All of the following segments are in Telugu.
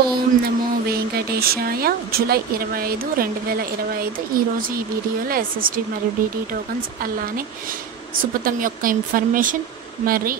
ఓం నమో వెంకటేశాయ. జూలై 25, 2025 ఈరోజు ఈ వీడియోలో ఎస్ఎస్టీ మరియు డిడి టోకన్స్ అలానే సుపథం యొక్క ఇన్ఫర్మేషన్ మరి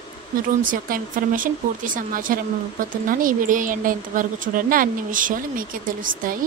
రూమ్స్ యొక్క ఇన్ఫర్మేషన్ పూర్తి సమాచారం ఇవ్వబోతున్నాను. ఈ వీడియో ఎండ్ అయ్యేంతవరకు చూడండి, అన్ని విషయాలు మీకే తెలుస్తాయి.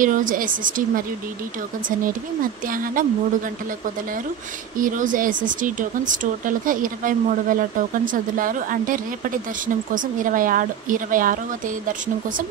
ఈరోజు ఎస్ఎస్టీ మరియు డిడి టోకన్స్ అనేటివి మధ్యాహ్నం 3 గంటలకు వదిలారు. ఈరోజు ఎస్ఎస్టీ టోకన్స్ టోటల్గా 23,000 టోకన్స్ వదిలారు. అంటే రేపటి దర్శనం కోసం 26వ తేదీ దర్శనం కోసం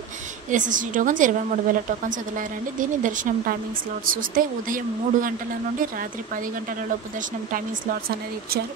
ఎస్ఎస్టీ టోకన్స్ 23,000 టోకన్స్ వదిలారండి. దీని దర్శనం టైమింగ్ స్లాట్స్ చూస్తే ఉదయం 3 గంటల నుండి రాత్రి 10 గంటల లోపు దర్శనం టైమింగ్ స్లాట్స్ అనేది ఇచ్చారు.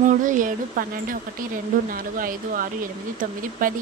3, 7, 12, 1, 2, 4, 5, 6, 8, 9, 10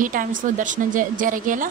ఈ టైమ్స్లో దర్శనం జరిగేలా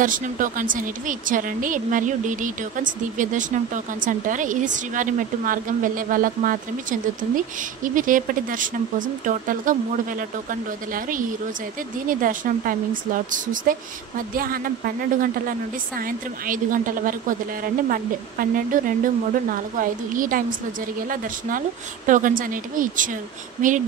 దర్శనం టోకన్స్ అనేటివి ఇచ్చారండి. మరియు డిడి టోకన్స్ దివ్య దర్శనం టోకన్స్ అంటారు. ఇది శ్రీవారి మెట్టు మార్గం వెళ్ళే వాళ్ళకు మాత్రమే చెందుతుంది. ఇవి రేపటి దర్శనం కోసం టోటల్గా 3,000 టోకన్లు వదిలారు. ఈ రోజు అయితే దీని దర్శనం టైమింగ్ స్లాట్స్ చూస్తే మధ్యాహ్నం 12 గంటల నుండి సాయంత్రం 5 గంటల వరకు వదిలారండి. 12, 2, 3, 4, 5 ఈ టైమ్స్లో జరిగేలా దర్శనాలు టోకన్స్ అనేటివి ఇచ్చారు. మీరు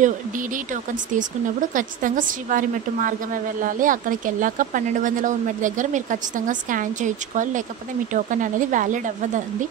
డిడి టోకన్స్ తీసుకున్నప్పుడు ఖచ్చితంగా శ్రీవారి మెట్టు మార్గమే వెళ్ళాలి. అక్కడికి వెళ్ళాక 1200 మెట్టు దగ్గర మీరు ఖచ్చితంగా స్కాన్ చేయించుకోవాలి, లేకపోతే మీ టోకన్ అనేది వ్యాలిడ్ అవ్వదండి.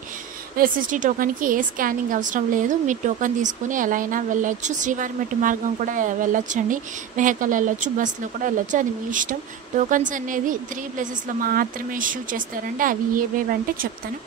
ఎస్ఎస్టీ టోకన్కి ఏ స్కానింగ్ అవసరం లేదు. మీ టోకన్ తీసుకుని ఎలా అయినా వెళ్ళొచ్చు. శ్రీవారి మెట్టు మార్గం కూడా వెళ్ళొచ్చండి, వెహికల్ వెళ్ళొచ్చు, బస్సులో కూడా వెళ్ళొచ్చు, అది మీ ఇష్టం. టోకన్స్ అనేది 3 ప్లేసెస్లో మాత్రమే ఇష్యూ చేస్తారండి. అవి ఏవేవి అంటే చెప్తాను.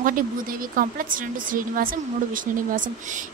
1 భూదేవి కాంప్లెక్స్, 2 శ్రీనివాసం, 3 విష్ణు నివాసం.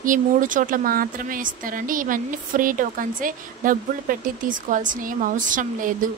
ఈ 3 చోట్ల మాత్రమే ఇస్తారండి. ఇవన్నీ ఫ్రీ టోకన్సే, డబ్బులు పెట్టి తీసుకోవాల్సిన ఏం అవసరం లేదు.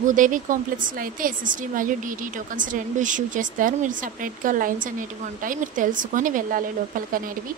భూదేవి కాంప్లెక్స్లో అయితే ఎస్ఎస్టీ మరియు డిడి టోకన్స్ 2 ఇష్యూ చేస్తారు. మీరు సపరేట్గా లైన్స్ అనేటివి ఉంటాయి, మీరు తెలుసుకొని వెళ్ళాలి లోపలికి అనేటివి.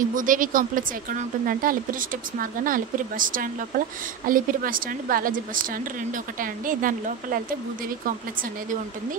ఈ భూదేవి కాంప్లెక్స్ ఎక్కడ ఉంటుందంటే అలిపిరి స్టెప్స్ మార్గాన అలిపిరి బస్ స్టాండ్ లోపల, Alipiri bus stand, Balaji bus stand 2 ఒకటే అండి. దాని లోపల వెళ్తే భూదేవి కాంప్లెక్స్ అనేది ఉంటుంది.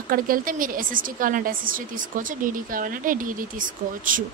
అక్కడికి వెళ్తే మీరు ఎస్ఎస్టీ కావాలంటే ఎస్ఎస్టీ తీసుకోవచ్చు, డిడి కావాలంటే డిడి తీసుకోవచ్చు.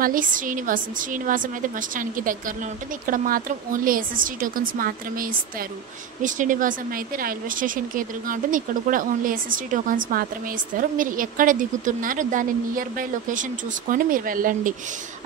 మళ్ళీ శ్రీనివాసం అయితే బస్ స్టాండ్కి దగ్గరలో ఉంటుంది. ఇక్కడ మాత్రం ఓన్లీ ఎస్ఎస్టీ టోకన్స్ మాత్రమే ఇస్తారు. విష్ణు నివాసం అయితే రైల్వే స్టేషన్కి ఎదురుగా ఉంటుంది. ఇక్కడ కూడా ఓన్లీ ఎస్ఎస్టీ టోకన్స్ మాత్రమే ఇస్తారు. మీరు ఎక్కడ దిగుతున్నారో దాని నియర్ బై లొకేషన్ చూసుకొని మీరు వెళ్ళండి.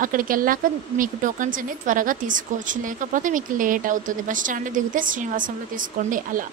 అక్కడికి వెళ్ళాక మీకు టోకన్స్ అనేది త్వరగా తీసుకోవచ్చు, లేకపోతే మీకు లేట్ అవుతుంది. బస్ స్టాండ్లో దిగితే శ్రీనివాసంలో తీసుకోండి అలా.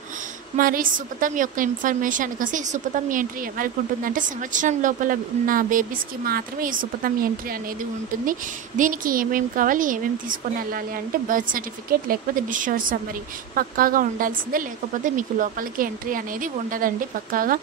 మరి సుపథం యొక్క ఇన్ఫర్మేషన్ kasi సుపథం ఎంట్రీ ఎవరికి ఉంటుందంటే సంవత్సరం లోపల ఉన్న బేబీస్కి మాత్రమే ఈ సుపథం ఎంట్రీ అనేది ఉంటుంది. దీనికి ఏమేమి కావాలి, ఏమేమి తీసుకొని వెళ్ళాలి అంటే బర్త్ సర్టిఫికేట్ లేకపోతే డిశ్చార్జ్ సమ్మరీ పక్కాగా ఉండాల్సిందే, లేకపోతే మీకు లోపలికి ఎంట్రీ అనేది ఉండదండి పక్కాగా.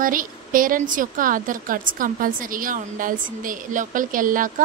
మరి పేరెంట్స్ యొక్క ఆధార్ కార్డ్స్ కంపల్సరీగా ఉండాల్సిందే. లోపలికి వెళ్ళాక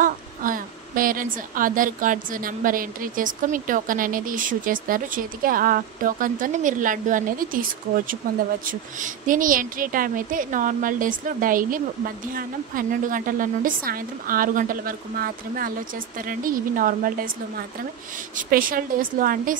parents Aadhaar cards number entry చేసుకొని మీకు టోకన్ అనేది ఇష్యూ చేస్తారు చేతికి. ఆ టోకన్తో మీరు లడ్డు అనేది పొందవచ్చు. దీని ఎంట్రీ టైం అయితే నార్మల్ డేస్లో డైలీ మధ్యాహ్నం 12 గంటల నుండి సాయంత్రం 6 గంటల వరకు మాత్రమే అలో చేస్తారండి. ఇవి నార్మల్ డేస్లో మాత్రమే. స్పెషల్ డేస్లో అంటే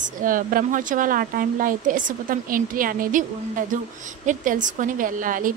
బ్రహ్మోత్సవాలు ఆ టైంలో అయితే సుపథం ఎంట్రీ అనేది ఉండదు, మీరు తెలుసుకొని వెళ్ళాలి.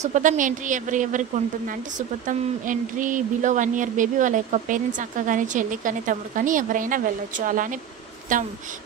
సుపథం ఎంట్రీ ఎవరికి ఉంటుందంటే Supatham entry below 1 year baby వాళ్ళ యొక్క పేరెంట్స్, అక్క కానీ చెల్లి కానీ తమ్ముడు కానీ ఎవరైనా వెళ్ళొచ్చు. అలానే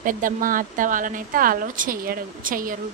పెద్దమ్మ అత్త వాళ్ళనైతే అలో చెయ్యరు.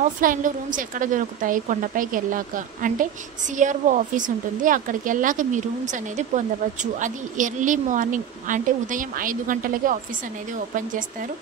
ఆఫ్లైన్లో రూమ్స్ ఎక్కడ దొరుకుతాయి? కొండపైకి వెళ్ళాక అంటే సిఆర్ఓ ఆఫీస్ ఉంటుంది, అక్కడికి వెళ్ళాక మీ రూమ్స్ అనేది పొందవచ్చు. అది ఎర్లీ మార్నింగ్ అంటే ఉదయం 5 గంటలకే ఆఫీస్ అనేది ఓపెన్ చేస్తారు.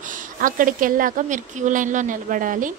అక్కడికి వెళ్ళాక మీరు క్యూ లైన్లో నిలబడాలి.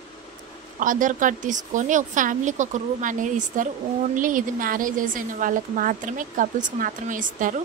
ఆధార్ కార్డ్ తీసుకొని ఒక ఫ్యామిలీకి ఒక రూమ్ అనేది ఇస్తారు. ఓన్లీ ఇది మ్యారేజెస్ అయిన వాళ్ళకి మాత్రమే, కపుల్స్కి మాత్రమే ఇస్తారు.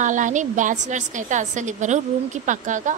అలానే బ్యాచిలర్స్కి అయితే అస్సలు ఇవ్వరు. రూమ్కి పక్కాగా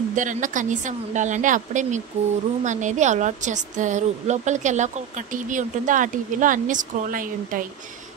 2 కనీసం ఉండాలండి, అప్పుడే మీకు రూమ్ అనేది అలాట్ చేస్తారు. లోపలికి వెళ్ళాక ఒక టీవీ ఉంటుంది, ఆ టీవీలో అన్నీ స్క్రోల్ అయి ఉంటాయి,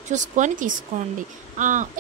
చూసుకొని తీసుకోండి.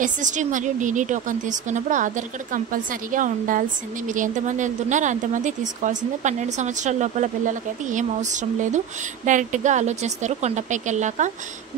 ఎస్ఎస్టీ మరియు డిడి టోకన్ తీసుకున్నప్పుడు ఆధార్ కార్డ్ కంపల్సరీగా ఉండాల్సిందే. మీరు ఎంతమంది వెళ్తున్నారో అంతమంది తీసుకోవాల్సిందే. 12 సంవత్సరాల లోపల పిల్లలకైతే ఏం అవసరం లేదు, డైరెక్ట్గా ఆలోచిస్తారు. కొండపైకి వెళ్ళాక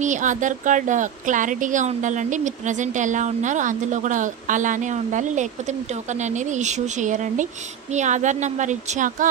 మీ ఆధార్ కార్డ్ క్లారిటీగా ఉండాలండి. మీరు ప్రజెంట్ ఎలా ఉన్నారో అందులో కూడా అలానే ఉండాలి, లేకపోతే మీ టోకన్ అనేది ఇష్యూ చేయరండి. మీ ఆధార్ నెంబర్ ఇచ్చాక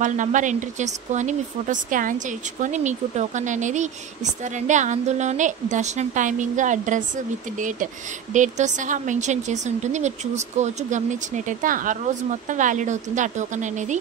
వాళ్ళ నెంబర్ ఎంట్రీ చేసుకొని మీ ఫోటో స్కాన్ చేయించుకొని మీకు టోకన్ అనేది ఇస్తారండి. అందులోనే దర్శనం టైమింగ్, అడ్రస్ విత్ డేట్తో సహా మెన్షన్ చేసి ఉంటుంది. మీరు చూసుకోవచ్చు. గమనించినట్టయితే ఆ రోజు మొత్తం వ్యాలిడ్ అవుతుంది ఆ టోకెన్ అనేది.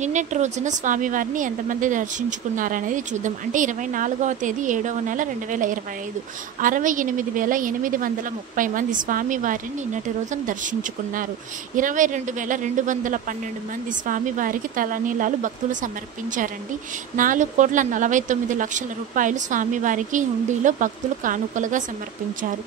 నిన్నటి రోజున స్వామివారిని ఎంతమంది దర్శించుకున్నారనేది చూద్దాం. అంటే 24వ తేదీ 7వ నెల 2025 68,830 మంది స్వామివారిని నిన్నటి రోజున దర్శించుకున్నారు. 22,212 మంది స్వామివారికి తలనీలాలు భక్తులు సమర్పించారండి. 4,49,00,000 రూపాయలు స్వామివారికి హుండీలో భక్తులు కానుకలుగా సమర్పించారు.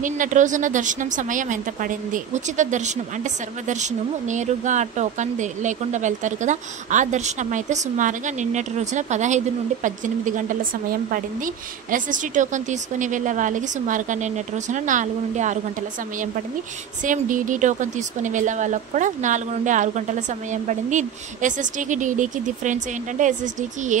నిన్నటి రోజున దర్శనం సమయం ఎంత పడింది? ఉచిత దర్శనం అంటే సర్వదర్శనము, నేరుగా టోకన్ లేకుండా వెళ్తారు కదా, ఆ దర్శనం అయితే సుమారుగా నిన్నటి రోజున 15 నుండి 18 గంటల సమయం పడింది. ఎస్ఎస్టీ టోకన్ తీసుకుని వెళ్ళే వాళ్ళకి సుమారుగా నిన్నటి రోజున 4 నుండి 6 గంటల సమయం పడింది. సేమ్ డీడీ టోకన్ తీసుకుని వెళ్ళే వాళ్ళకు కూడా 4 నుండి 6 గంటల సమయం పడింది. ఎస్ఎస్టీకి డీడీకి డిఫరెన్స్ ఏంటంటే ఎస్ఎస్టీకి ఏ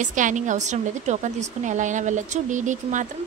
స్కానింగ్ అవసరం లేదు, టోకన్ తీసుకుని ఎలా అయినా వెళ్ళొచ్చు. డీడీకి మాత్రం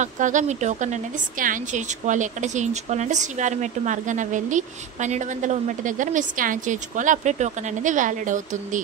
పక్కాగా మీ టోకన్ అనేది స్కాన్ చేయించుకోవాలి. ఎక్కడ చేయించుకోవాలంటే శ్రీవారిమెట్టు మార్గాన వెళ్ళి 1200 మెట్టు దగ్గర మీరు స్కాన్ చేయించుకోవాలి. అప్పుడే టోకన్ అనేది వ్యాలిడ్ అవుతుంది.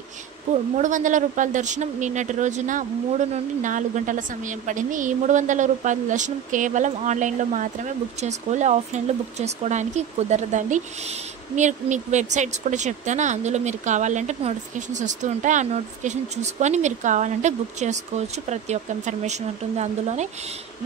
300 రూపాయల దర్శనం నిన్నటి రోజున 3 నుండి 4 గంటల సమయం పడింది. ఈ 300 రూపాయల దర్శనం కేవలం ఆన్లైన్లో మాత్రమే బుక్ చేసుకోవాలి, ఆఫ్లైన్లో బుక్ చేసుకోవడానికి కుదరదండి. మీకు వెబ్సైట్స్ కూడా చెప్తాను, అందులో మీరు కావాలంటే నోటిఫికేషన్స్ వస్తూ ఉంటాయి. ఆ నోటిఫికేషన్ చూసుకొని మీరు కావాలంటే బుక్ చేసుకోవచ్చు. ప్రతి ఒక్క ఇన్ఫర్మేషన్ ఉంటుంది అందులోనే.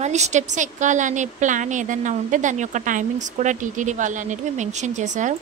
మళ్ళీ స్టెప్స్ ఎక్కాలనే ప్లాన్ ఏదన్నా ఉంటే దాని యొక్క టైమింగ్స్ కూడా టీటీడీ వాళ్ళు అనేటివి మెన్షన్ చేశారు.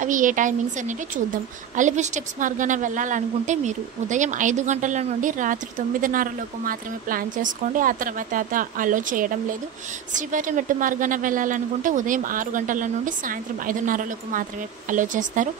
అవి ఏ టైమింగ్స్ అనేవి చూద్దాం. అలిపి స్టెప్స్ మార్గాన వెళ్ళాలనుకుంటే మీరు ఉదయం 5 గంటల నుండి రాత్రి 9:30 లోపు మాత్రమే ప్లాన్ చేసుకోండి. ఆ తర్వాత అలో చేయడం లేదు. శ్రీవారిమెట్టు మార్గాన వెళ్ళాలనుకుంటే ఉదయం 6 గంటల నుండి సాయంత్రం 5:30 లోపు మాత్రమే అలో చేస్తారు.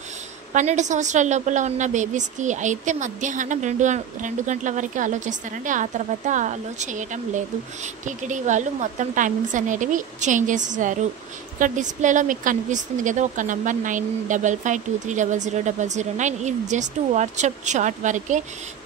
12 సంవత్సరాల లోపల ఉన్న బేబీస్కి అయితే మధ్యాహ్నం 2 గంటల వరకు అలో చేస్తారండి. ఆ తర్వాత అలో చేయడం లేదు. టీటీడీ వాళ్ళు మొత్తం టైమింగ్స్ అనేటివి చేంజ్ చేసేసారు. ఇక్కడ డిస్ప్లేలో మీకు కనిపిస్తుంది కదా ఒక నెంబర్ 9552300009. ఇది జస్ట్ వాట్సాప్ చాట్ వరకే,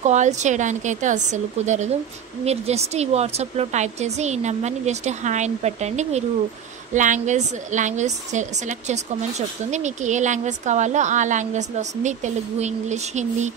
కాల్ చేయడానికైతే అస్సలు కుదరదు. మీరు జస్ట్ ఈ వాట్సాప్లో టైప్ చేసి ఈ నెంబర్ని జస్ట్ హాయ్ అని పెట్టండి. మీరు లాంగ్వేజ్ సెలెక్ట్ చేసుకోమని చెప్తుంది. మీకు ఏ లాంగ్వేజ్ కావాలో ఆ లాంగ్వేజ్లో వస్తుంది. తెలుగు, ఇంగ్లీష్, హిందీ,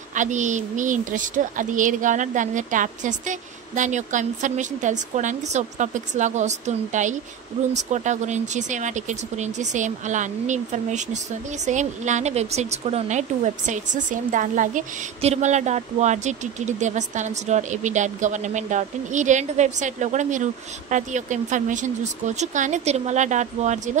అది మీ ఇంట్రెస్ట్. అది ఏది కావాలంటే దాని మీద ట్యాప్ చేస్తే దాని యొక్క ఇన్ఫర్మేషన్ తెలుసుకోవడానికి సబ్ టాపిక్స్ లాగా వస్తుంటాయి. రూమ్స్ కోటా గురించి, సేవా టికెట్స్ గురించి సేమ్ అలా అన్ని ఇన్ఫర్మేషన్ ఇస్తుంది. సేమ్ ఇలానే వెబ్సైట్స్ కూడా ఉన్నాయి, 2 వెబ్సైట్స్ సేమ్ దానిలాగే. tirumala.org, ttddevastanams.ap.government.in. ఈ 2 వెబ్సైట్లో కూడా మీరు ప్రతి ఒక్క ఇన్ఫర్మేషన్ చూసుకోవచ్చు. కానీ tirumala.orgలో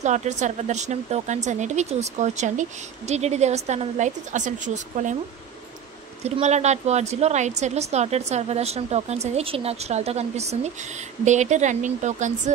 స్లాటెడ్ సర్వదర్శనం టోకన్స్ అనేటివి చూసుకోవచ్చు అండి. టీటీడీ దేవస్థానంలో అయితే అసలు చూసుకోలేము. tirumala.orgలో రైట్ సైడ్లో స్లాటెడ్ సర్వదర్శనం టోకన్స్ అనేది చిన్న అక్షరాలతో కనిపిస్తుంది. డేట్, రన్నింగ్ టోకన్స్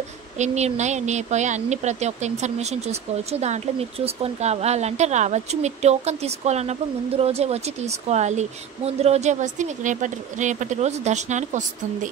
ఎన్ని ఉన్నాయి, ఎన్ని అయిపోయాయి, అన్ని ప్రతి ఒక్క ఇన్ఫర్మేషన్ చూసుకోవచ్చు. దాంట్లో మీరు చూసుకొని కావాలంటే రావచ్చు. మీరు టోకన్ తీసుకోవాలన్నప్పుడు ముందు రోజే వచ్చి తీసుకోవాలి. ముందు రోజే వస్తే మీకు రేపటి రోజు దర్శనానికి వస్తుంది.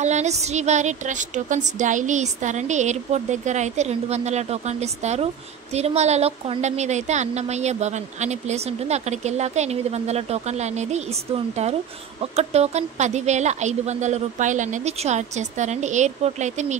అలానే శ్రీవారి ట్రస్ట్ టోకన్స్ డైలీ ఇస్తారండి. ఎయిర్పోర్ట్ దగ్గర అయితే 200 టోకన్లు ఇస్తారు. తిరుమలలో కొండ మీద అయితే అన్నమయ్య భవన్ అనే ప్లేస్ ఉంటుంది. అక్కడికి వెళ్ళాక 800 టోకన్లు అనేది ఇస్తూ ఉంటారు. ఒక్క టోకన్ 10,500 రూపాయలు అనేది ఛార్జ్ చేస్తారండి. ఎయిర్పోర్ట్లో అయితే మీ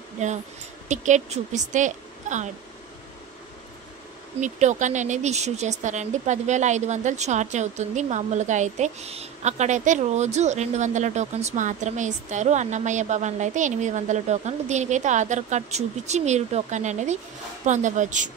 టికెట్ చూపిస్తే మీకు టోకన్ అనేది ఇష్యూ చేస్తారండి. 10,500 ఛార్జ్ అవుతుంది మామూలుగా అయితే. అక్కడైతే రోజు 200 టోకన్స్ మాత్రమే ఇస్తారు. అన్నమయ్య భవన్లో అయితే 800 టోకన్లు. దీనికైతే ఆధార్ కార్డ్ చూపించి మీరు టోకన్ అనేది పొందవచ్చు.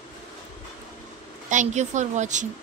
Thank you for watching.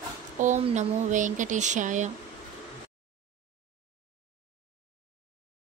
ఓం నమో వెంకటేశాయ.